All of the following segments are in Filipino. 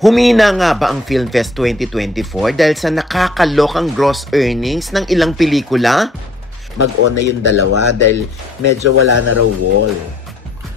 Humina nga ba ang Filmfest 2024 dahil sa nakakalokang gross earnings ng ilang pelikula? Mag-on na yung dalawa dahil medyo wala na raw wall.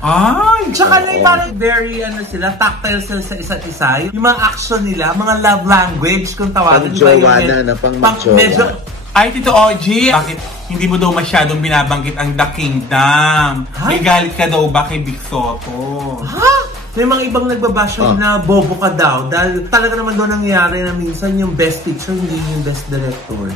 Ay, tsaka na yung parang very, sila, tactile sila sa isa't isa. Yung mga action nila, mga love language, kung tawagin. Pang-jowa na, pang mag-jowa. Ay, Tito OG, bakit hindi mo daw masyadong binabanggit ang The Kingdom? May galit ka daw ba kay Vic Soto? Ha? May mga ibang nagbabasyon na bobo ka daw dahil talaga naman doon nangyayari na minsan yung best picture hindi yung best director.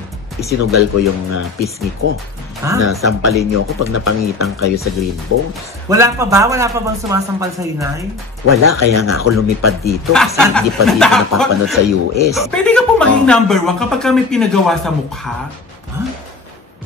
Isinugal ko yung pisngi ko na sampalin niyo ako pag napangitan kayo sa Green Bones. Wala pa ba? Wala pa bang sumasampal sa inay? Wala, kaya nga ako lumipad dito kasi hindi pa dito napapanood sa US. Pwede ka po maging number 1 kapag kami pinagawa sa mukha? Ha?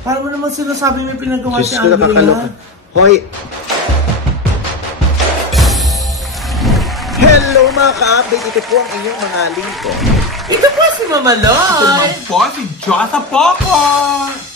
Paano mo naman sinasabi may pinagawa si Andrea? Hoy! Hello mga ka-update! Ito po ang inyong mga lingkod. Ito po si Mama Loy! Ito naman po si Josa Poco!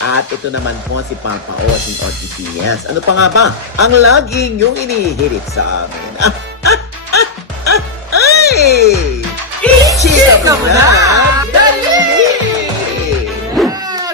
At ito naman po si Papa O, si OGPS. Ano pa nga ba ang laging yung inihirit sa amin? Ay! I-cheer ka mo na! Dali!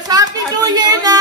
Happy New Year na!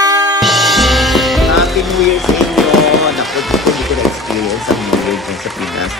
Happy New Year sa inyo! Naku, hindi ko na-experience ang New Year dyan sa Pinas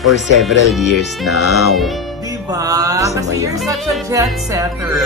for several years now. Diba? Kasi you're such a jet setter.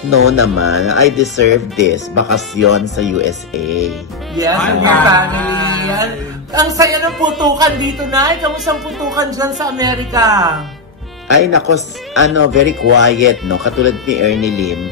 No naman. I deserve this. Bakasyon sa USA. Yes, and your family. Ang saya ng putukan dito, Nay. Kamusta ang putukan dyan sa Amerika? Ay, nako, very quiet, no? Katulad ni Ernie Lim,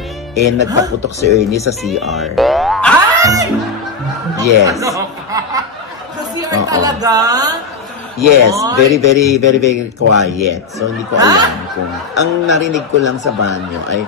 nagpaputok si Ernie sa CR. Ay! Yes. Sa CR talaga? Yes, very quiet. So, hindi ko alam kung... Ang narinig ko lang sa banyo ay...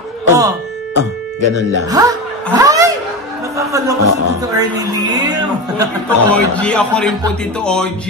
ganun lang. Ha? Ay! Nakakaloko si Tito Ernie Lim. Tito OG, ako rin po Tito OG.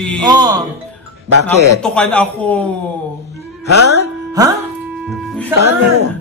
Bakit? Naputukan ako. Ha? Ha? Paano?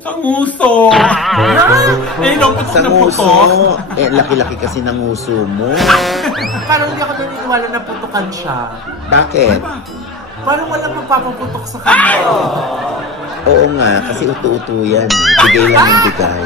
Sa nguso. Naputok sa na nguso? putok. Laki-laki kasi ng nguso mo. Parang hindi ako naniniwala na putukan siya. Bakit? Parang walang magpapaputok sa kanya. Oo nga, kasi utu-utu yan. Bigay lang ng bigay.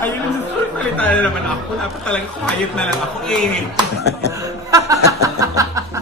Ayun, salita na naman ako. Dapat talaga quiet na lang ako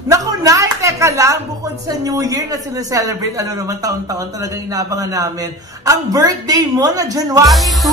Naku, Nay, teka lang. Bukod sa New Year na sineselebrate, naman taon-taon talagang inaabangan namin ang birthday mo na January 2!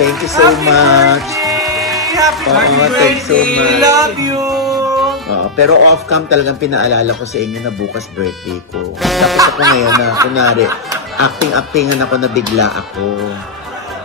Thank you so much. Happy birthday! Thanks so much. Love you! Pero off-cam talagang pinaalala ko sa inyo na bukas birthday ko. Tapos ako ngayon na, kunwari, acting-actingan ako na bigla ako.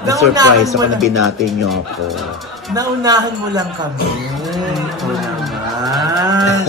Na-surprise ako na binati niyo ako. Naunahan mo lang kami. Ito naman.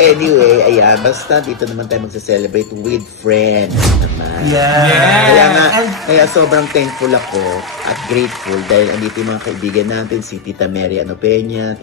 Anyway, ayan. Basta dito naman tayo magsa-celebrate with friends naman. Yeah. Kaya sobrang thankful ako at grateful dahil andito yung mga kaibigan natin, si Tita Mary Peña,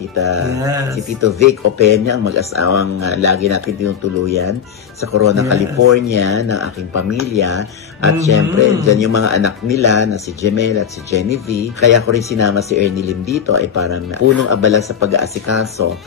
si Tito Vic Opeña, ang mag-asawang lagi natin tinutuluyan sa Corona, California, ng aking pamilya. At syempre, dyan yung mga anak nila na si Jemel at si Jenny V. Kaya ko rin sinama si Ernie Lim dito ay parang punong abala sa pag-aasikaso.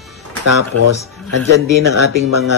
Tapos, andyan din ang ating mga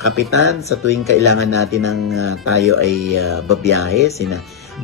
kapitan sa tuwing kailangan natin ng tayo ay babiyahe.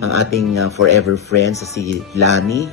Ang ating forever friends, si Lani.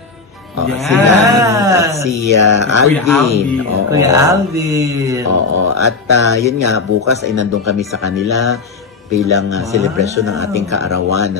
Si Lani at si Alvin. Kuya Alvin. At yun nga, bukas ay nandun kami sa kanila bilang celebration ng ating kaarawan,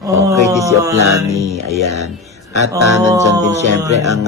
courtesy of Lani, ayan. At nandyan din syempre ang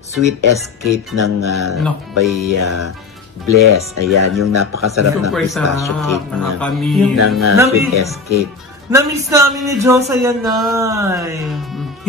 Sweet Escape ng by Bless, ayan, yung napakasarap ng pistachio cake ng Sweet Escape. Na-miss namin ni Josa yan, Nay.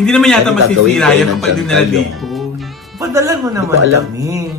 Hindi naman yata masisira yan kapag dinala dito. Padalan mo naman kami.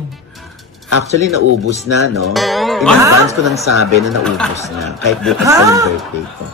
Actually, naubos na, no? In advance ko nang sabi na naubos na. Kahit bukas pa yung birthday ko.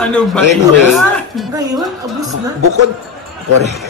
Ano ba? Anyway. Ngayon, ubos na. Correct.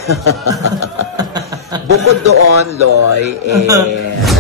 Bukod doon, Loy,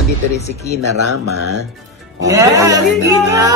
nandito rin si Kina Rama. Kina!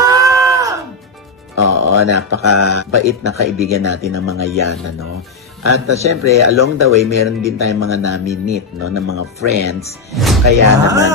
Oo, napaka-bait na kaibigan natin ng mga yan, At syempre, along the way, meron din tayong mga nami-meet, no, ng mga friends. Kaya naman,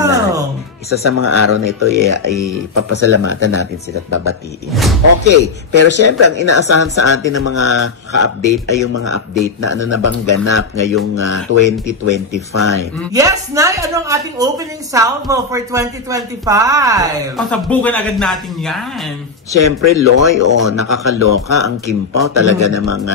isa sa mga araw na ito ay papasalamatan natin sila at babatiin. Okay, pero syempre, ang inaasahan sa atin ng mga ka-update ay yung mga update na ano na bang ganap ngayong 2025. Yes, Nay! Anong ating opening salvo for 2025? Pasabukan agad natin yan. Syempre, Loy, nakakaloka ang Kim Pao. Talaga namang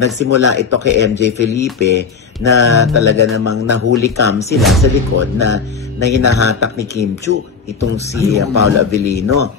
nagsimula ito kay MJ Felipe na talaga namang nahuli cam sila sa likod na hinahatak ni Kim Chu, itong si Paolo Avellino.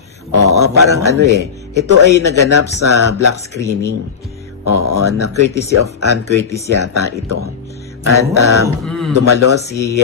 Parang ito ay naganap sa black screening. Na courtesy of Ann Curtis yata ito. At dumalo si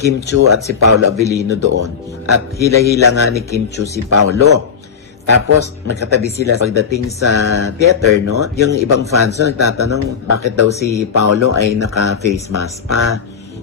Kim Chu at si Paolo Avellino doon. At hila-hila nga ni Kim Chu si Paolo. Tapos, magkatabi sila pagdating sa theater, no? Yung ibang fans nagtatanong bakit daw si Paolo ay naka-face mask pa.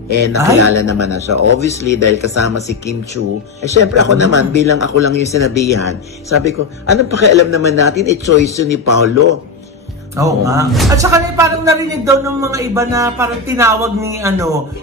Nakilala naman na siya. Obviously, dahil kasama si Kim Chu. Syempre ako naman, bilang ako lang yung sinabihan, sabi ko, anong pakialam naman natin? Choice yun ni Paolo. Oo nga. At saka parang narinig daw ng mga iba na parang tinawag ni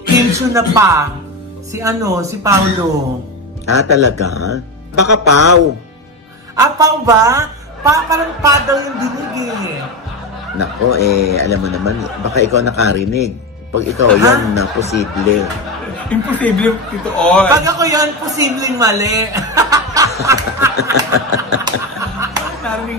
Kim Chu na pa. Si Paolo. Talaga? Baka Pao. Pao ba? Parang pa daw yung dinig eh. Nako, alam mo naman, baka ikaw nakarinig. Pag ikaw yan, posible. Imposible ito all. Pag ako yan, posibleng mali.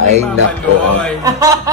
Ay, nako.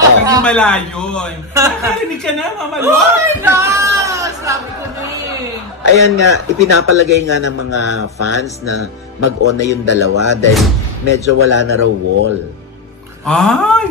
Hindi malayo. Nakarinig ka na, Mama Loy. Oh, no! Sabi ko na Ayan nga, ipinapalagay nga ng mga fans na mag-on na yung dalawa dahil medyo wala na raw wall.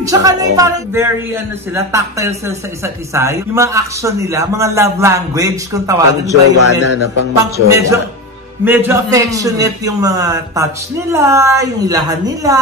Tsaka na parang very sila, tactile sila sa isa't isa. Yung mga action nila, mga love language kung tawagin. Pang-jowa na, pang-jowa. Medyo affectionate yung mga touch nila, yung ilahan nila,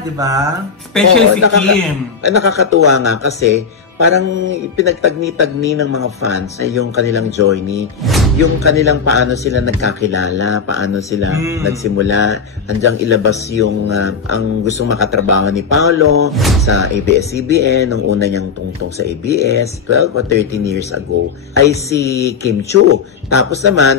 di ba? Especially si Kim. Nakakatuwa nga kasi parang pinagtagni-tagni ng mga fans ay yung kanilang journey, yung kanilang paano sila nagkakilala, paano sila nagsimula, handyang ilabas yung ang gustong makatrabaho ni Paolo sa ABS-CBN, nung una niyang tungtong sa ABS, 12 or 13 years ago, ay si Kim Chu. Tapos naman,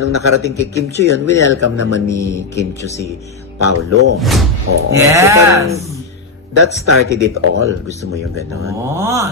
nung nakarating kay Kim Chu yun, welcome naman ni Kim Chu si Paolo. Yes! So parang, that started it all. Gusto mo yung gano'n?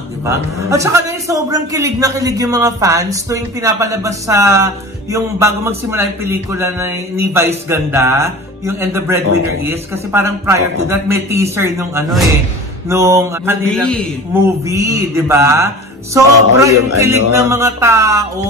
Di ba? At saka na sobrang kilig na kilig yung mga fans tuwing pinapalabas sa yung bago magsimula yung pelikula ni Vice Ganda, yung And the Breadwinner Is, kasi parang prior to that, may teaser nung nung kanilang movie, di ba? Sobrang yung kilig ng mga tao.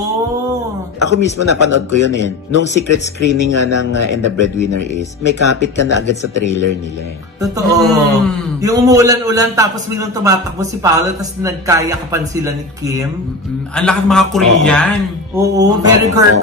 Ako mismo napanood ko yun nung secret screening nga ng And the Breadwinner Is, may kapit ka na agad sa trailer nila. Totoo. Yung umuulan-ulan tapos biglang tumatakbo si Paolo tapos nagkayakapan sila ni Kim. Ang lakas mga Korean. Oo, very girl.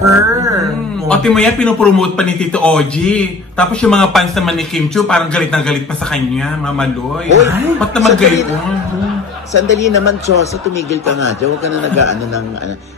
Pati mo yan, pinopromote pa ni Tito Oji. Tapos yung mga fans naman ni Kim Chu, parang galit na galit pa sa kanya, Mama Loy. Ba't naman galit? Sandali naman, Chosa, tumigil ka nga. Huwag ka na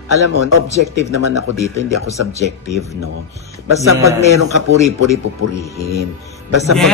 alam mo, objective naman ako dito, hindi ako subjective, no? Basta pag merong kapuri-puri, pupurihin. Basta pag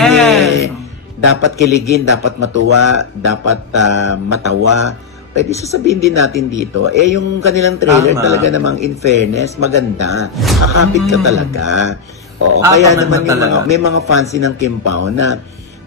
dapat kiligin, dapat matuwa, dapat matawa. Pwede sasabihin din natin dito, yung kanilang trailer talaga namang in fairness, maganda. Kakapit ka talaga. Kaya naman may mga fancy ng Kim Pao na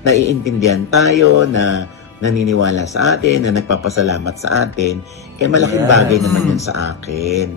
naiintindihan tayo, na naniniwala sa atin, na nagpapasalamat sa atin, malaking bagay naman yun sa akin.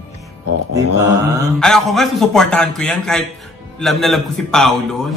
Diba? Ay, ako nga, susuportahan ko yan kahit love na love ko si Paolo.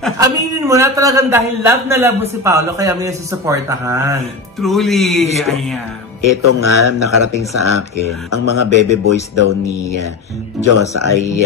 Aminin mo na talagang dahil love na love mo si Paolo, kaya mo yung susuportahan. Truly, ayan. Ito nga, nakarating sa akin, ang mga bebe boys daw ni Diyos ay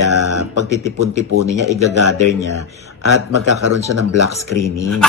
pagtitipon-tipunin niya, igagather niya, at magkakaroon siya ng black screening.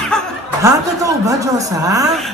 Totoo ba, Diyos,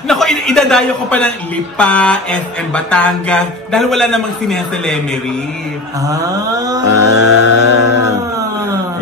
Naku, idadayo ko pa ng Lipa, SM Batangas, dahil wala namang sinesa Lemery.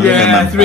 Yes,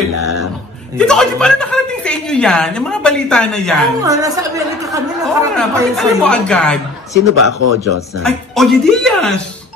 Dito ko, di ba nakarating sa inyo yan? Yung mga balita na yan. Oo nga, nasa Amerika kami nakarating bakit alam mo agad? Sino ba ako, Diyos? Ay, Oye Diaz!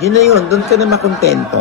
Yun na yun. Doon ka na makontento.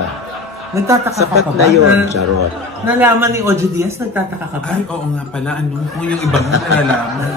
Nagtataka sapat ka pa na ba? yun, Charot. Nalaman ni Oye Diaz, nagtataka ka pa? Ay, oo nga pala. Kung yung iba nga nalalaman.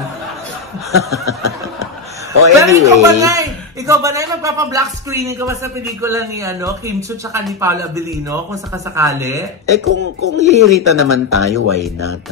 Oh, Pero anyway. ikaw ba na magpapa-black screening ka ba sa pelikula ni Kim Chu tsaka ni Paolo Abilino kung sakasakali? Kung lirita naman tayo, why not?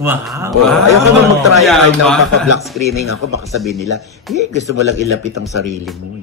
Wow. Ayoko naman mag-try na magpapa-black screening ako. Baka sabihin nila, gusto mo lang ilapit ang sarili mo.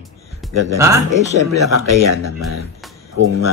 Gagano. Syempre nakakaya naman kung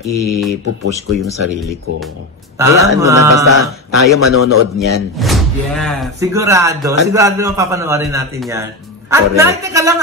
ipupush ko yung sarili ko. Kaya basta tayo manonood niyan. Yeah, sigurado naman papanoorin natin yan. At teka lang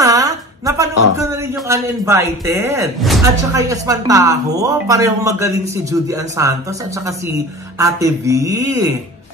napanood ko na rin yung Uninvited. At saka yung Espantajo, parehong magaling si Judy Ann Santos at saka si Ate V.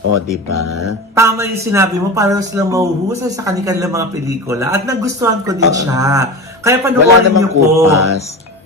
Diba? Tama yung sinabi mo, parang silang mahuhusay sa kanilang mga pelikula. At nagustuhan ko din siya. Kaya panoorin niyo po.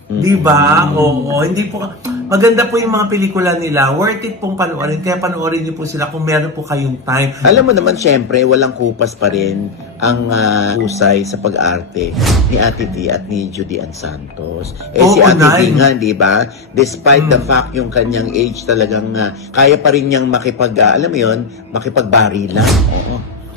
Diba? Oo, hindi po. Maganda po yung mga pelikula nila. Worth it pong panoorin. Kaya panoorin niyo po sila kung meron po kayong time. Alam mo naman, syempre, walang kupas pa rin ang husay sa pag-arte ni Ate V at ni Judy Ann Santos. Si Ate V nga, di ba? Despite the fact yung kanyang age talagang kaya pa rin niyang alam mo yun, makipagbari lang.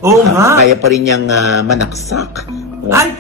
Oo nga. Kaya pa rin niyang manaksak.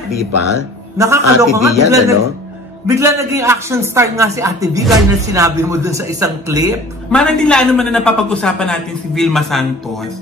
Di ba? Nakakaloka nga. Bigla naging action star nga si Ate V, gaya na sinabi mo dun sa isang clip. Manandila naman na napapag-usapan natin si Vilma Santos.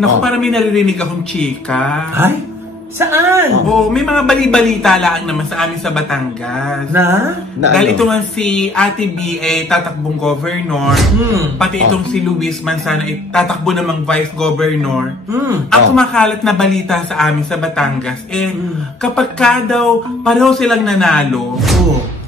Naku, parang may naririnig akong chika. Ay? Saan? May mga bali-balita lang naman sa amin sa Batangas. Dahil ito nga si Ate B ay tatakbong governor. Pati itong si Luis Manzano ay tatakbo namang vice governor. Ang kumakalat na balita sa amin sa Batangas, kapag daw pareho silang nanalo,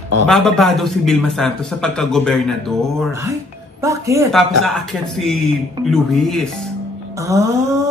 bababa daw si Vilma Santos sa pagka-gobernador. Ay, bakit? Tapos aakyat si Luis.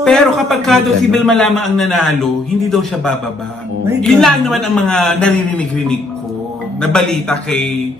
Pero kapag daw si Vilma lamang ang nanalo, hindi daw siya bababa. Yun lang naman ang mga naririnig-rinig ko na balita kay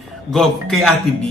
Ate B.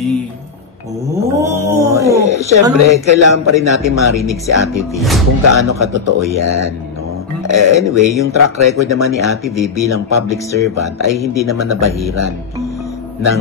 Siyempre, kailangan pa rin natin marinig si Ate V kung gaano katotoo yan. Anyway, yung track record naman ni Ate V bilang public servant ay hindi naman nabahiran ng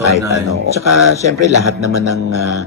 kahit ano. Tsaka, syempre, lahat naman ng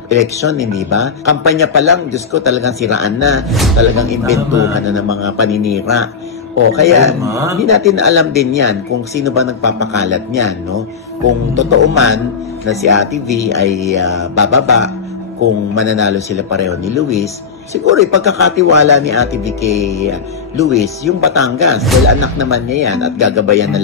eleksyon, hindi ba? Kampanya pa lang, Diyos ko, talagang siraan na. Talagang inventuhan na ng mga paninira. Kaya, hindi natin alam din yan kung sino ba nagpapakalat niyan, no? Kung totoo man na si Ate V ay bababa, kung mananalo sila pareho ni Luis, siguro ipagkakatiwala ni Ate V kay Luis yung Batangas. Dahil anak naman niya yan at gagabayan na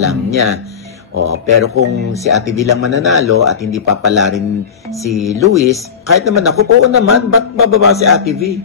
lang niya. Pero kung si Ate V lang mananalo at hindi papala rin si Luis, kahit naman ako, naman, ba't bababa si Ate V?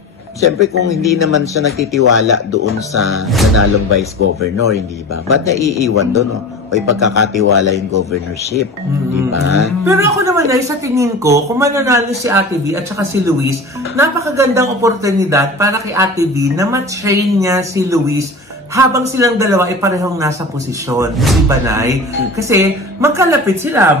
Siyempre kung hindi naman siya nagtitiwala doon sa nanalong vice governor, hindi ba? Ba't naiiwan doon? O ipagkakatiwala yung governorship, di ba? Pero ako naman sa tingin ko, kung mananalo si Ate V at saka si Luis, napakagandang oportunidad para kay Ate V na ma-train niya si Luis habang silang dalawa ay parehong nasa posisyon, di ba, Nay? Kasi magkalapit sila,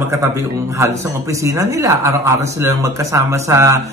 magkatabi yung halos ang opisina nila, araw-araw silang magkasama sa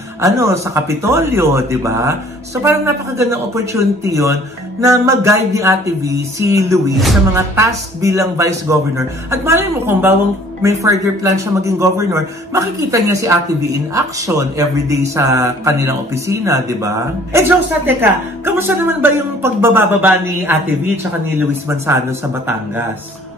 sa Kapitolyo, di ba? So parang napakagandang opportunity yon na mag-guide ni Ate V si Luis sa mga task bilang vice governor. At malay mo kung bawang may further plan siya maging governor, makikita niya si Ate V in action everyday sa kanilang opisina, di ba? Josa, teka, kamusta naman ba yung pagbababa ni Ate V at ni Luis Manzano sa Batangas?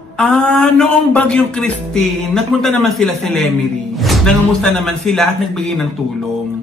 Noong Bagyong Christine, nagpunta naman sila sa Lemery. Nangamusta naman sila at nagbigay ng tulong.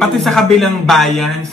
Pati sa kabilang bayan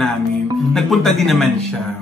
namin, nagpunta din naman siya.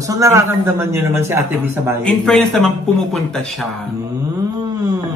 So nararamdaman niyo naman si Ate V sa bayan? In fairness naman, pumupunta siya.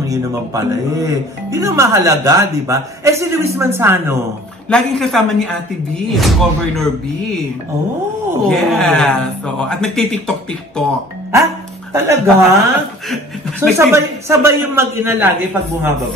Yun naman pala Yun ang mahalaga, di ba? Si Luis Manzano? Laging kasama ni Ate B, Governor B. Yes. At nagtitiktok-tiktok. Talaga? So sabay yung mag-ina lagi pag bumababa?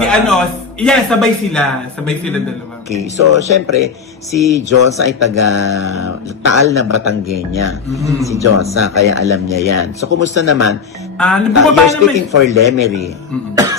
Sabay sila dalawa. Okay, so syempre, si Josa ay taal na Batangueña. Si Josa, kaya alam niya yan. So kumusta naman? You're speaking for Lemery.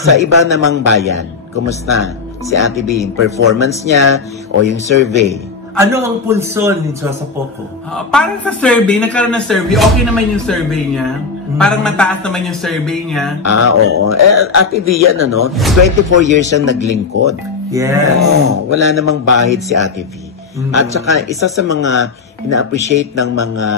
Sa iba namang bayan, kumusta? Si Ate B, yung performance niya o yung survey? Ano ang pulso ni Josa Poco? Parang sa survey, nagkaroon ng survey, okay naman yung survey niya. Parang mataas naman yung survey niya. Oo. Ate V yan, 24 years siyang naglingkod. Yes. Wala namang bahid si Ate V. At saka isa sa mga ina-appreciate ng mga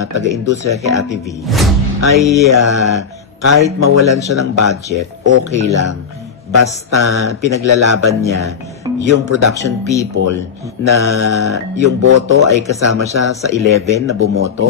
taga-industriya kay Ate V ay kahit mawalan siya ng budget, okay lang. Basta pinaglalaban niya yung production people na yung boto ay kasama siya sa 11 na bumoto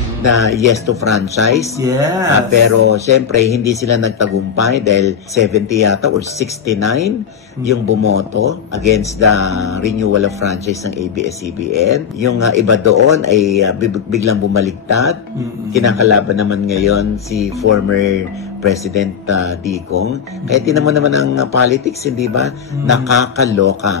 na yes to franchise. Yes. Pero syempre hindi sila nagtagumpay dahil 70 yata or 69 yung bumoto against the renewal of franchise ng ABS-CBN. Yung iba doon ay biglang bumaligtad. Kinakalaban naman ngayon si former President Digong. Kaya tinan mo naman ang politics, hindi ba? Nakakaloka.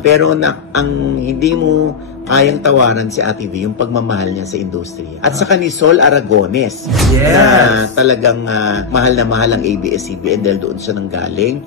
Pero ang hindi mo kayang tawaran si Ate V, yung pagmamahal niya sa industriya. At saka ni Sol Aragones, na talagang mahal na mahal ang ABS-CBN dahil doon siya nanggaling,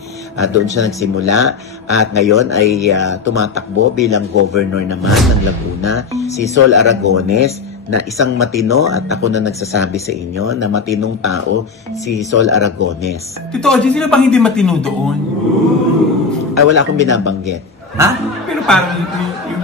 doon siya nagsimula, at ngayon ay tumatakbo bilang governor naman ng Laguna. Si Sol Aragones, na isang matino, at ako na nagsasabi sa inyo na matinong tao si Sol Aragones. Tito Oji, sino bang hindi matino doon? Ay, wala akong binabanggit. Ha? Pero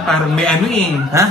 parang may ano Ha?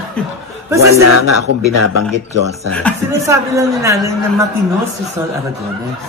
Wala nga akong binabanggit, Diyosa. Sinasabi lang ni nanay na matino si Sol Aragones.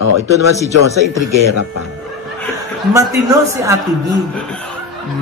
Oh, ito naman si Diyosa, intrigera pa. Matino si Ate B.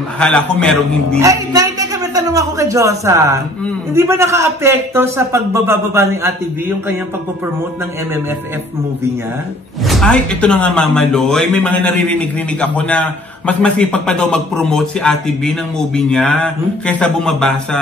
Hala ko merong hindi. Ay, teka, may tanong ako kay Diyosa. Hindi ba naka-apekto sa pagbababa ni Ate B yung kanyang pagpopromote ng MMFF movie niya? Ay, ito na nga, Mama Loy. May mga naririnig-rinig ako na mas masipag pa daw mag-promote si Ate B ng movie niya kaysa bumaba sa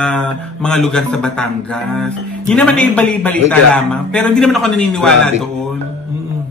mga lugar sa Batangas. Hindi naman ay bali-balita lamang. Pero hindi naman ako naniniwala doon.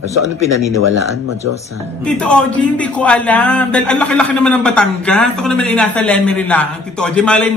So, ano pinaniniwalaan mo, Diyosa? Tito Oji, hindi ko alam. Dahil ang laki-laki naman ng Batangas. Ako naman ay nasa Lemery lang. Tito Oji, malay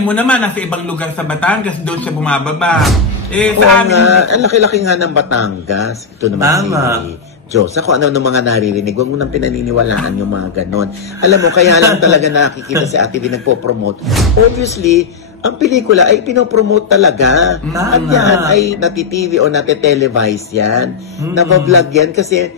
mo naman, nasa ibang lugar sa Batangas, doon siya bumababa. Sa amin... ang laki-laki nga ng Batangas. Ito naman si Diyosa, kung ano ng mga naririnig, huwag mo nang pinaniniwalaan yung mga ganon. Alam mo, kaya lang talaga nakikita si Ate B nagpo-promote. Obviously, ang pelikula ay pinopromote talaga. At yan ay nati-TV o nati-televise yan. Nabablog yan kasi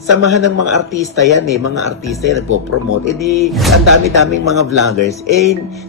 samahan ng mga artista yan mga artista yan nagpo-promote. Di ang dami-daming mga vloggers.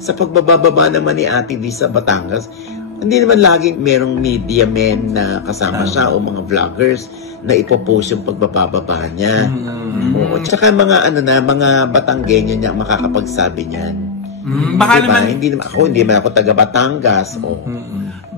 Sa pagbababa naman ni Ate V sa Batangas, hindi naman laging merong media men na kasama siya o mga vloggers na ipopost yung pagbababa niya. Oo. Tsaka mga Batanggenyo niya makakapagsabi niyan. Baka diba? naman Hindi man ako taga Batangas.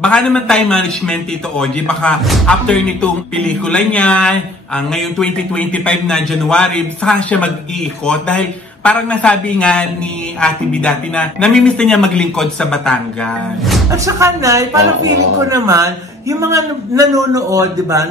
Baka naman time management, Tito Oji, baka after nitong pelikula niya, ngayong 2025 na January, saka siya mag-iikot dahil parang nasabi nga ni Ate B dati na namimiss na niya maglingkod sa Batangas. At saka, Nay, parang feeling ko naman, yung mga nanonood, di ba,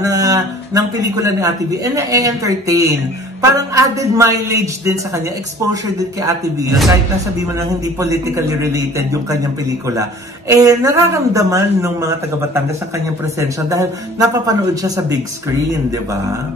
ng pelikula ni Ate B, na-entertain. Parang added mileage din sa kanya, exposure din kay Ate B. Kahit nasabi mo na hindi politically related yung kanyang pelikula, nararamdaman ng mga taga-Batangas ang kanyang presensya dahil napapanood siya sa big screen, di ba?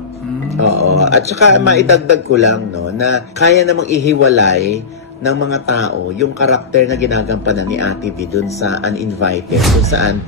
Oo. At saka maidagdag ko lang, na kaya namang ihiwalay ng mga tao yung karakter na ginagampanan ni Ate B dun sa Uninvited, kung saan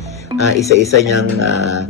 isa-isa niyang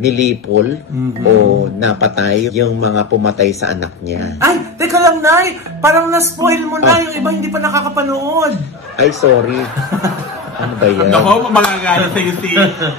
nilipol o napatay yung mga pumatay sa anak niya. Ay, teka lang, Nay! Parang na-spoil mo na, yung iba hindi pa nakakapanood. Ay, sorry. Ano ba yan? Ako, magagalit sa'yo si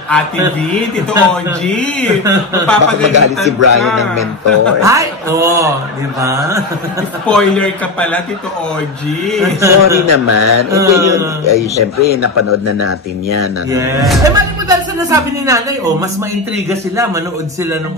Ate V, Tito Oji. Baka magalit si Brian ng mentor. Ay, di ba? Spoiler ka pala, Tito Oji. Sorry naman. Siyempre, napanood na natin yan. Yes. Mali mo dahil sa nasabi ni Nanay, mas maintriga sila, manood sila nung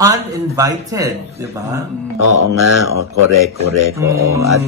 Uninvited, di ba? Oo nga, correct. At,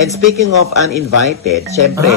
and speaking of Uninvited, siyempre,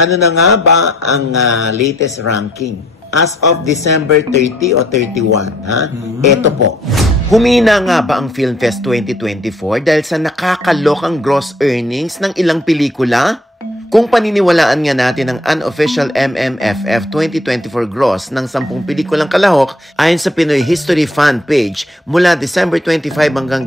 ano na nga ba ang latest ranking? As of December 30 o 31, Ito po. Humina nga ba ang Filmfest 2024 dahil sa nakakalokang gross earnings ng ilang pelikula? Kung paniniwalaan nga natin ang unofficial MMFF 2024 gross ng 10 pelikulang kalahok ayon sa Pinoy History Fan page mula December 25 hanggang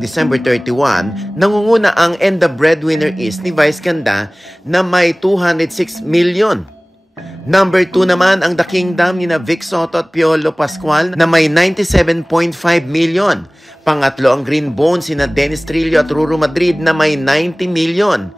December 31, nangunguna ang And the Breadwinner Is ni Vice Ganda na may 206 million. Number 2 naman ang The Kingdom ni na Vic Soto at Piolo Pascual na may 97.5 million. Pangatlo ang Green Bones ni na Dennis Trillo at Ruru Madrid na may 90 million.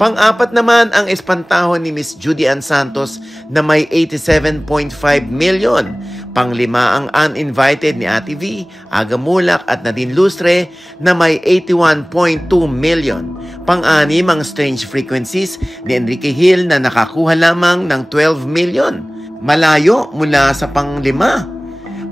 Pang-apat naman ang espantahon ni Miss Judy Ann Santos na may 87.5 million. Pang-lima ang Uninvited ni Ate V, Aga Mulak at Nadine Lustre na may 81.2 million. Pang-anim ang Strange Frequencies ni Enrique Hill na nakakuha lamang ng 12 million. Malayo mula sa pang-lima.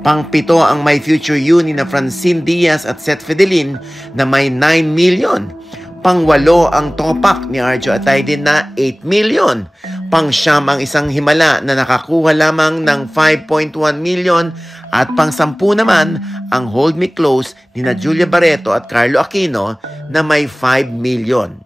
Pang-pito ang My Future You ni na Francine Diaz at Seth Fidelin na may 9 million. Pang-walo ang Topak ni Arjo Ataydin na 8 million. Pang-siyam ang Isang Himala na nakakuha lamang ng 5.1 million. At pang-sampu naman ang Hold Me Close ni na Julia Barreto at Carlo Aquino na may 5 million.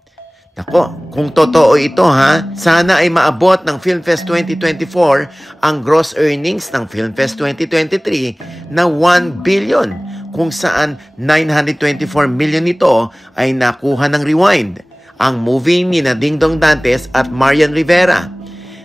Nako, kung totoo ito sana ay maabot ng Filmfest 2024 ang gross earnings ng Filmfest 2023 na 1 billion, kung saan 924 million nito ay nakuha ng Rewind, ang movie ni na Dingdong Dantes at Marian Rivera,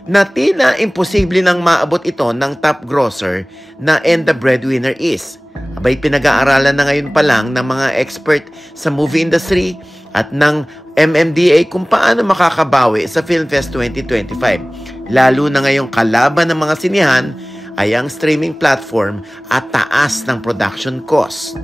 na tila imposible nang maabot ito ng top grosser na And the Breadwinner Is. Abay, pinag-aaralan na ngayon pa lang ng mga expert sa movie industry at ng MMDA kung paano makakabawi sa Filmfest 2025. Lalo na ngayong kalaban ng mga sinihan ay ang streaming platform at taas ng production cost.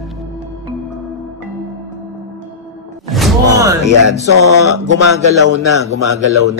Ayan. So, gumagalaw na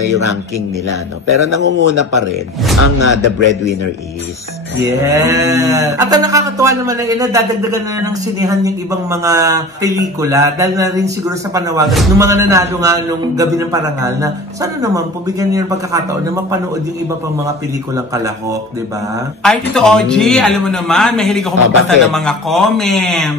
yung ranking nila, no? Pero nangunguna pa rin ang The Breadwinner Is. Yeah. At ang nakakatuwa naman na dadagdagan na ng sinihan yung ibang mga pelikula dahil na rin siguro sa panawagan ng mga nanalo nga nung Gabi ng Parangal na sana naman pabigyan niyo ng pagkakataon na mapanood yung iba pang mga pelikulang kalahok, di ba? Ay, Tito OG, alam mo naman, mahilig ako magbasa ng mga comment.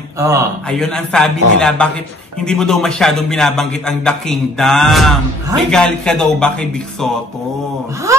Ayun ang sabi nila, bakit hindi mo daw masyadong binabanggit ang The Kingdom? May galit ka daw ba kay Vic Soto? Ha?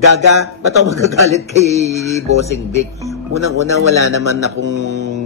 Gaga, ba't ako magagalit kay Bossing Vic? Unang-una, wala naman akong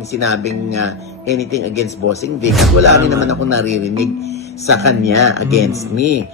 sinabing anything against Bossing Vic. At wala rin naman akong naririnig sa kanya against me.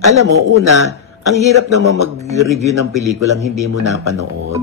Alam mo, una, ang hirap naman mag-review ng pelikulang hindi mo napanood.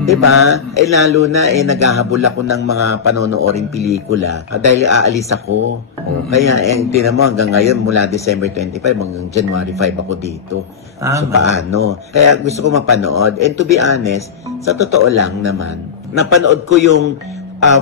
Diba? Lalo na naghahabol ako ng mga panonooring pelikula dahil aalis ako. Kaya tinan mo hanggang ngayon mula December 25 hanggang January 5 ako dito. So paano? Kaya gusto ko mapanood. And to be honest, sa totoo lang naman, napanood ko yung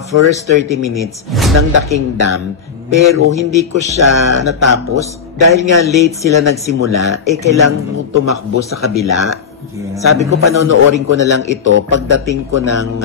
first 30 minutes ng The Kingdom, pero hindi ko siya natapos dahil nga late sila nagsimula, kailangan tumakbo sa kabila. Yeah. Sabi ko, panonoorin ko na lang ito pagdating ko ng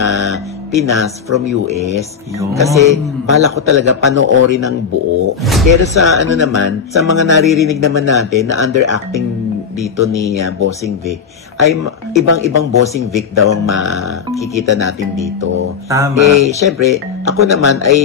Pinas from US. Kasi bala ko talaga panoorin ng buo. Pero sa naman, sa mga naririnig naman natin na underacting dito ni Bossing Vic, ay ibang-ibang Bossing Vic daw ang makikita natin dito. Tama. Syempre, ako naman ay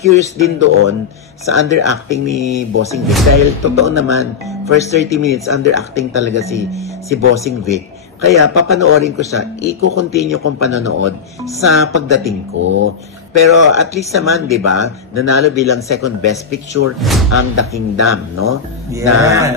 curious din doon sa underacting ni Bossing Vic. Dahil totoo naman, first 30 minutes underacting talaga si Bossing Vic. Kaya papanoorin ko siya, i-continue kong panonood sa pagdating ko. Pero at least naman, di ba, nanalo bilang second best picture ang The Kingdom, no? Yes. Na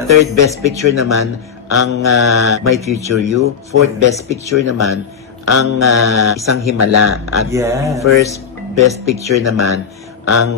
third best picture naman ang My Future You. Fourth best picture naman ang Isang Himala. At first best picture naman ang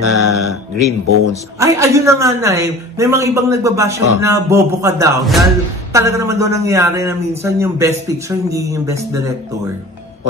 Green Bones. Ay, ayun na nga, Nay. May mga ibang nagbabasyo na bobo ka daw. Dahil talaga naman doon nangyayari na minsan yung best picture, hindi yung best director.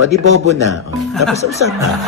Di bobo na. Tapos usapan.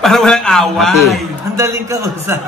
Para walang away. Ang daling ka usap.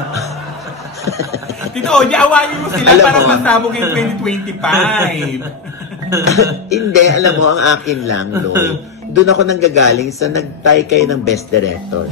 Tito, awayin mo sila para masabog yung 2025. Hindi, alam mo, ang akin lang, Lloyd. Doon ako nanggagaling sa nagtay kayo ng best director.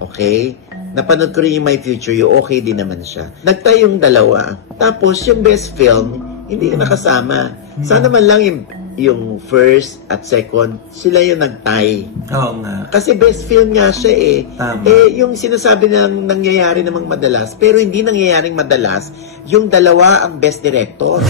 Okay? Napanood ko rin yung My Future You, okay din naman siya. Nagtay yung dalawa. Tapos yung best film, hindi na nakasama. Sana man lang yung first at second, sila yung nagtay. Oo nga. Kasi best film nga siya Tama. Yung sinasabi na nangyayari namang madalas, pero hindi nangyayaring madalas, yung dalawa ang best director.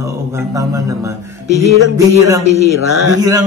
Oo nga, tama naman. Bihirang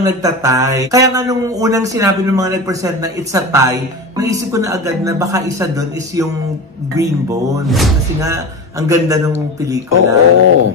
nagtatay. Kaya nga nung unang sinabi ng mga nag-present na it's a tie, naisip ko na agad na baka isa doon is yung Green Bones. Kasi nga, ang ganda ng pelikula. Oo.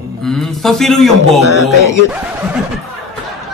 So, sino yung bobo?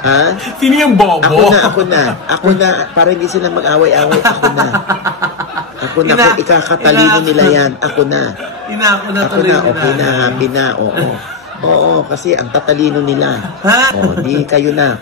Ha? Sino yung bobo? Ako na. Para hindi sila mag-away-away, ako na. Ako na, kung ikakatalino nila yan, ako na. Ako na, okay na, happy na, oo. Oo, kasi ang tatalino nila. Di, kayo na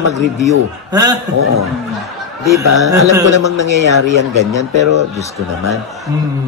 mag-review. Oo. Diba? Alam ko namang nangyayari yan ganyan, pero Diyos ko naman,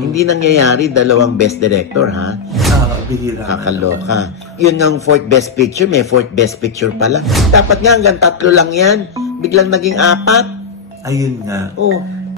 hindi nangyayari dalawang best director, ha? Kakaloka. Yun ang 4th best picture, may 4th best picture pala. Dapat nga hanggang 3 lang yan, biglang naging 4. Ayun nga.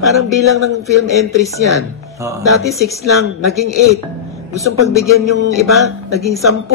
Parang bilang ng film entries yan. Dati 6 lang, naging 8. Gustong pagbigyan yung iba, naging 10.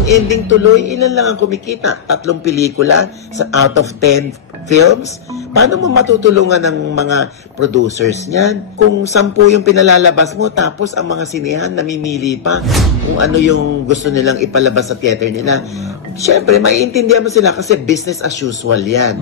Ang ending tuloy, ilan lang ang kumikita? 3 pelikula out of 10 films? Paano mo matutulungan ng mga producers niyan? Kung 10 yung pinalalabas mo, tapos ang mga sinehan namimili pa kung ano yung gusto nilang ipalabas sa theater nila. Siyempre, maiintindihan mo sila kasi business as usual yan.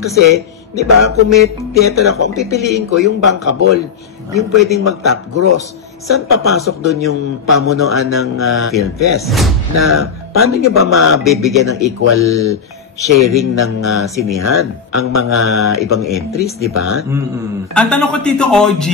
Kasi, di ba, kung may theater ako, ang pipiliin ko yung bankable, yung pwedeng mag-top gross. Saan papasok doon yung pamunuan ng Film Fest? Na paano nyo ba mabibigyan ng equal sharing ng sinihan ang mga ibang entries, di ba? Ang tanong ko, Tito OG,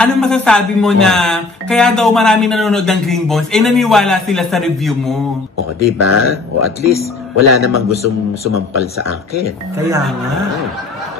ano masasabi mo na kaya daw marami nanonood ng Green Bones, naniwala sila sa review mo? Di ba? O at least, wala namang gustong sumampal sa akin. Kaya nga.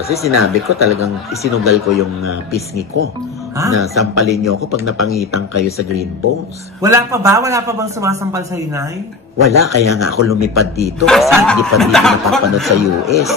Kasi sinabi ko talagang isinugal ko yung pisngi ko. Na sampalin nyo ako pag napangitan kayo sa Green Bones. Wala pa ba? Wala pa bang sumasampal sa inay? Wala, kaya nga ako lumipad dito kasi hindi pa dito napapanood sa US.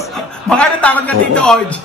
Baka natakot ka, Tito OG.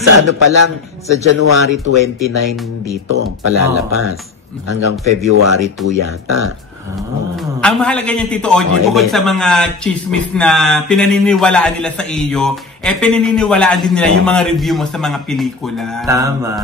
Sa ano pa lang, sa January 29 dito palalabas. Hanggang February 2 yata. Ang mahalaga niya, Tito OG, bukod sa mga chismis na pinaniniwalaan nila sa iyo, pinaniniwalaan din nila yung mga review mo sa mga pelikula. Tama.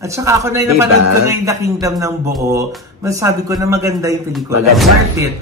At saka ako na napanood ko na yung The Kingdom ng buo, masasabi ko na maganda yung pelikula. Worth it.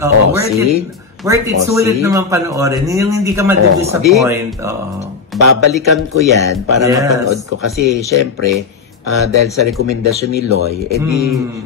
Worth it. Sulit naman panoorin. Yung hindi ka madidisappoint. Babalikan ko yan para mapanood ko. Kasi syempre, dahil sa rekomendasyon ni Loy,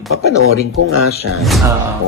papanoorin ko nga siya.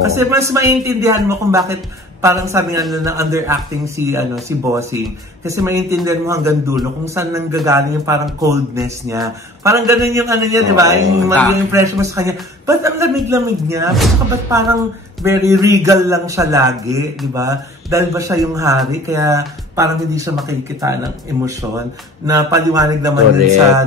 Kasi mas maintindihan mo kung bakit parang sabi nga na underacting si Bossing. Kasi maintindihan mo hanggang dulo kung saan nanggagaling yung parang coldness niya. Parang ganun yung niya, di ba? Yung impression mo sa kanya. Ba't ang lamig-lamig niya? Ba't parang very regal lang siya lagi, di ba? Dahil ba siya yung hari? Kaya parang hindi siya makikita ng emosyon na paliwanag naman yun sa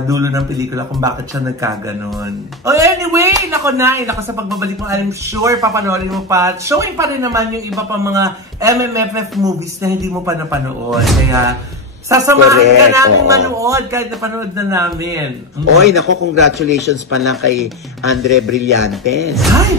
dulo ng pelikula kung bakit siya nagkaganon. Anyway, nako sa pagbabalik mo, I'm sure papanoorin mo pa. Showing pa rin naman yung iba pang mga MMFF movies na hindi mo pa napanood. Kaya sasamahan ka namin manood kahit napanood na namin. Nako, congratulations pala kay Andre Brillantes. Ay!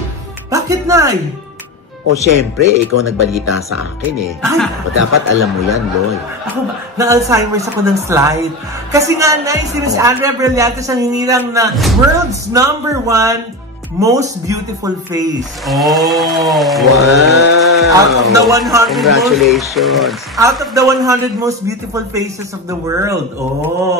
Bakit, Nay? Siyempre, ikaw nagbalita sa akin dapat alam mo yan, Loy. Ako ba? Na-Alzheimer's ako ng slide. Kasi nga, Nay, si Miss Andrea Brillantes ang hinilang na world's #1 most beautiful face. Wow! Out of the 100 Congratulations! Out of the 100 most beautiful faces of the world.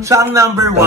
Siya ang #1.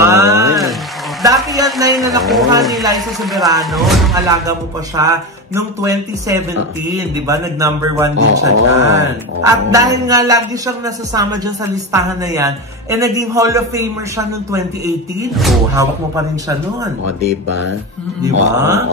Dati yan na yung nakuha ni Liza Soberano nung alaga mo pa siya noong 2017, di ba? Nag-#1 din siya dyan. At dahil nga lagi siyang nasasama dyan sa listahan na yan, naging Hall of Famer siya noong 2018. Hawak mo pa rin siya noon. Di ba? Di ba?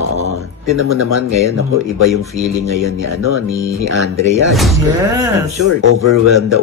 Tinan mo naman ngayon, iba yung feeling ngayon ni Andrea. Yes. I'm sure. Overwhelmed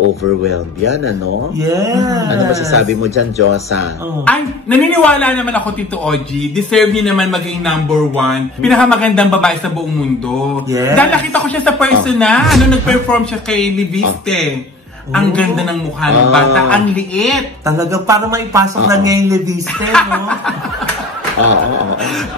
yan, ano? Yes. Ano masasabi mo dyan, Josa? Ay, naniniwala naman ako, Tito OG. Deserve niya naman maging #1. Pinakamagandang babae sa buong mundo. Yes. Dahil nakita ko siya sa personal. Nag-perform siya kay Leviste. Ang ganda ng mukha ng bata. Ang liit. Talagang para maipasok lang niya yung Leviste, no?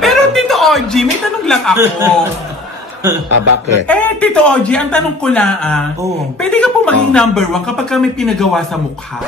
Pero Tito OG, may tanong lang ako. Bakit? Tito OG, ang tanong ko lang, pwede ka po maging #1 kapag ka may pinagawa sa mukha?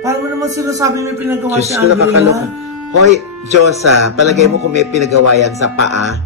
Paano naman sinasabi may pinagawa si Andrea? Hoy, Josa, palagay mo kung may pinagawa yan sa paa,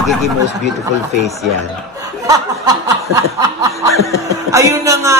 magiging most beautiful face yan. Ayun na nga,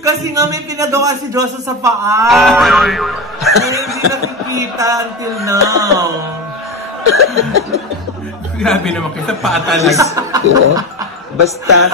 kasi nga may pinagawa si Josa sa paa. Kaya hindi nakikita until now. Grabe naman kayo, sa paa talaga. Basta,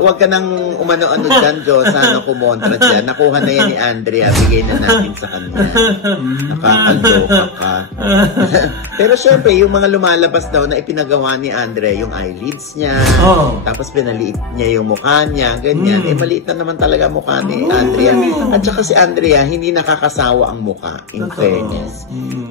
wag ka nang umano-ano dyan, Diyosa, na kumontra dyan. Nakuha na yan ni Andrea, bigay na natin sa kanya. Nakakaloka ka. Pero syempre, yung mga lumalabas daw na ipinagawa ni Andrea, yung eyelids niya, tapos pinaliit niya yung mukha niya, ganyan. Maliit na naman talaga mukha ni Andrea. At saka si Andrea, hindi nakakasawa ang mukha, in fairness.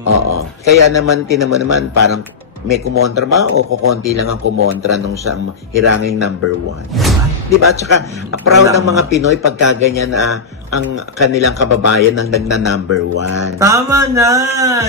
Oo. Kaya naman, tinamo naman, parang may kumontra ba o kukonti lang ang kumontra nung siyang hiranging #1? Diba? Tsaka proud ng mga Pinoy pagka ganyan na ang kanilang kababayan ang nagna-#1. Tama na,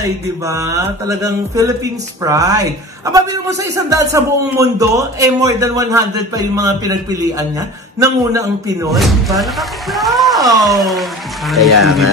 diba? Talagang Philippines pride. Ababilo mo sa 100 sa buong mundo, more than 100 pa yung mga pinagpilian niya. Nanguna ang Pinoy, diba? Nakaka-proud! Kaya nga,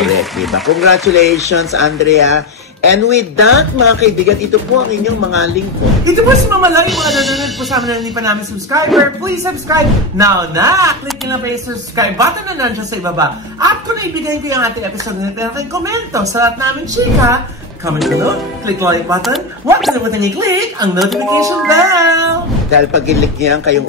correct, diba? Congratulations, Andrea! And with that, mga kaibigan, ito po ang inyong mga lingkod. Dito po si Mama Lai, mga nanonood po sa amin na hindi pa namin subscriber. Please subscribe now na! Click nyo na pa yung subscribe button na nandiyan sa ibaba. At kung naibigay ko yung ating episode nito, kayong komento sa lahat namin, chika, comment below, click like button, huwag kalimutan i-click ang notification bell! Dahil pag i-click niya, kayong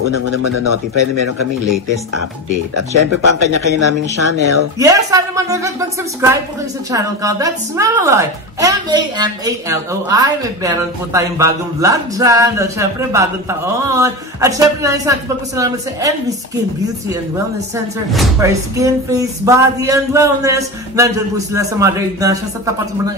unang-unang manonotify na meron kaming latest update. At syempre pa ang kanya-kanya naming channel. Yes, sana manonood mag-subscribe po kayo sa channel ko. That's Mamaloi! M-A-M-A-L-O-I. May meron po tayong bagong vlog dyan. At syempre, bagong taon. At syempre, nais natin pagpasalamat sa Envy Skin Beauty and Wellness Center for skin, face, body, and wellness. Nandyan po sila sa Mother Ignacia sa tapat mo ng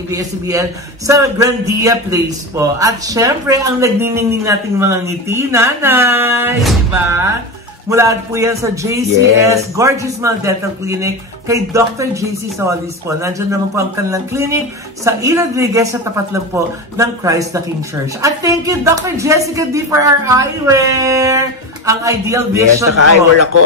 ABS-CBN sa Grandia Place po. At syempre, ang nagniningning nating mga ngiti, nanay, diba? Mula po yan sa JCS Gorgeous Smile Dental Clinic kay Dr. JC Solis po. Nandiyan naman po ang kanilang clinic sa E. Rodriguez sa tapat lang po ng Christ the King Church. At thank you, Dr. Jessica D. for our eyewear. Ang Ideal Vision po. Yes, naka-eyewear ako,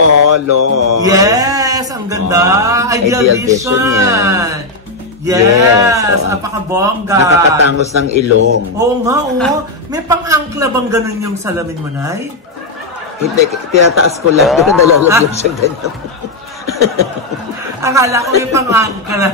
lo. Yes, ang ganda. Ideal Vision yan. Yes, apakabongga. Nakakatangos ng ilong. Oo nga, oo. May pang-angkla bang ganun yung salamin mo, Nay? Hindi, tinataas ko lang. Nalalagyan siya ganyan. Akala ko may pang-angkla.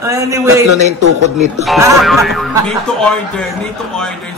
Anyway. Tatlo na yung tukod nito. Made to order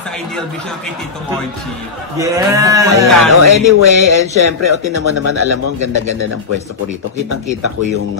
sa Ideal Vision kay Tito Orchi. Yeah. Oh, anyway, and syempre, tinan mo naman, alam mo, ang ganda-ganda ng pwesto ko rito. Kitang-kita ko yung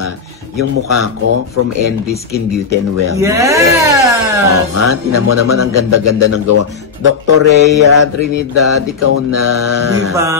mukha ko from Envy Skin Beauty and Wellness. Yes! Oh, tinan mo naman, ang ganda-ganda ng gawa. Dr. Rhea Trinidad, ikaw na. Diba?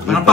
Parang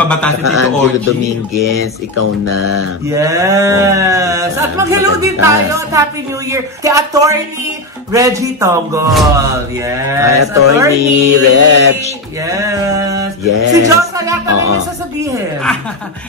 pabata si Tito Orchi. Angelo Dominguez, ikaw na. Yes! At mag-hello din tayo at Happy New Year kay Attorney Reggie Togol. Yes. Attorney Reg. Yes. Yes. Si Josa, lahat na yung sasabihin.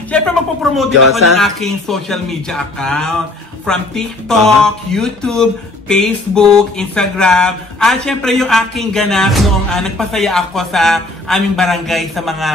Siyempre, magpupromote din ako ng aking social media account. From TikTok, YouTube, Facebook, Instagram. At syempre yung aking ganap noong nagpasaya ako sa aming barangay sa mga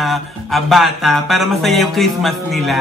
bata para masaya yung Christmas nila.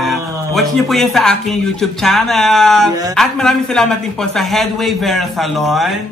Watch niyo po yan sa aking YouTube channel. Yeah. At maraming salamat din po sa Headway Vera Salon.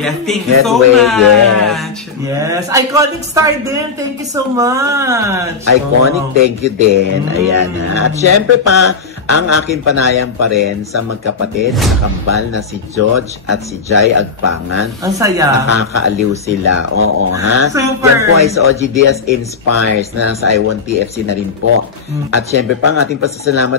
Yes, thank you so much. Yes. Iconic Star din, thank you so much. Iconic, thank you din. Ayan ha. At syempre pa, ang aking panayam pa rin sa magkapatid na kambal na si George at si Jai Agpangan. Ang saya. Nakakaaliw sila. Oo, ha? Super. Yan po ay sa OG Diaz Inspires na nasa I1 TFC na rin po. At syempre pa, ang ating pasasalamat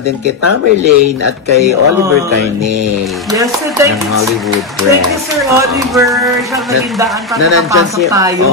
din kay Tamerlane at kay Oliver Carney. Yes, sir. Thank you. Hollywood Press. Thank you, Sir Oliver. Siyang naging daan para nakapasok tayo.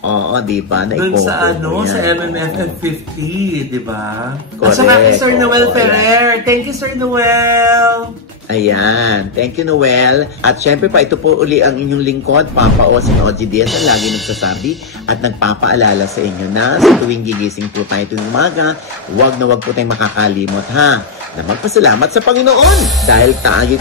Oo, di ba? Doon sa sa MMFF 50, di ba? At saka kay Sir Noel Ferrer. Thank you, Sir Noel. Ayan. Thank you, Noel. At syempre pa, ito po uli ang inyong lingkod, Papa Osin OG Diaz, ang lagi nagsasabi at nagpapaalala sa inyo na sa tuwing gigising po tayo tuwing umaga, huwag na huwag po tayong makakalimot, ha? Na magpasalamat sa Panginoon. Dahil tayo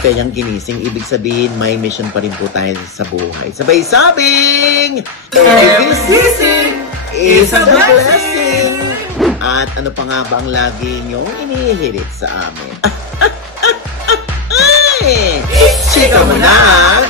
kanyang ginising, ibig sabihin may mission pa rin po tayo sa buhay. Sabay sabing! Every season is a blessing! At ano pa nga ba ang lagi niyong inihirit sa amin? Chika mo na!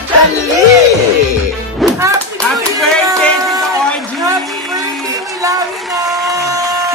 Dali! Happy birthday, Tito Orgy! Happy birthday! We love you na!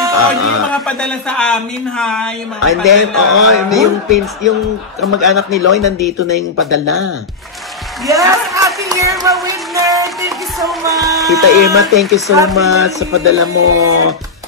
Tito Orgy, yung mga padala sa amin, ha? Yung mga And then, yung pins, yung kamag-anak ni Loy, nandito na yung padala. Yes, Ate Irma Winner! Thank you so much! Tita Irma, thank you so much sa padala mo.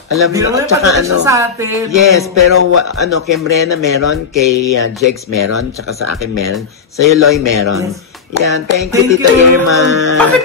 Alam mo, tsaka ano, sa atin. yes, pero ano, kay Mrena meron, kay Jex meron, tsaka sa akin meron, sa'yo Loy meron. Yes. Yan, thank you, Tita Irma. Bakit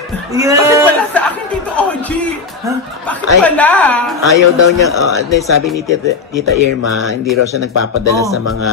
wala sa akin, Tito OG? Huh? Bakit wala? Ayaw daw niya, sabi ni Tita Irma, hindi raw siya nagpapadala sa mga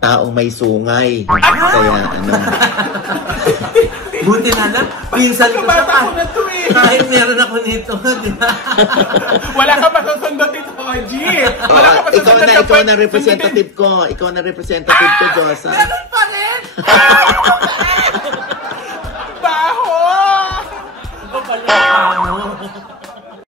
taong may sungay. Kaya ano. Buti na lang, pinsan ko bata ko na to eh. Kahit meron ako nito. Wala ka masusunod dito, OG. Ikaw na representative ko. Ikaw na representative ko, Diyosa. Meron pa rin!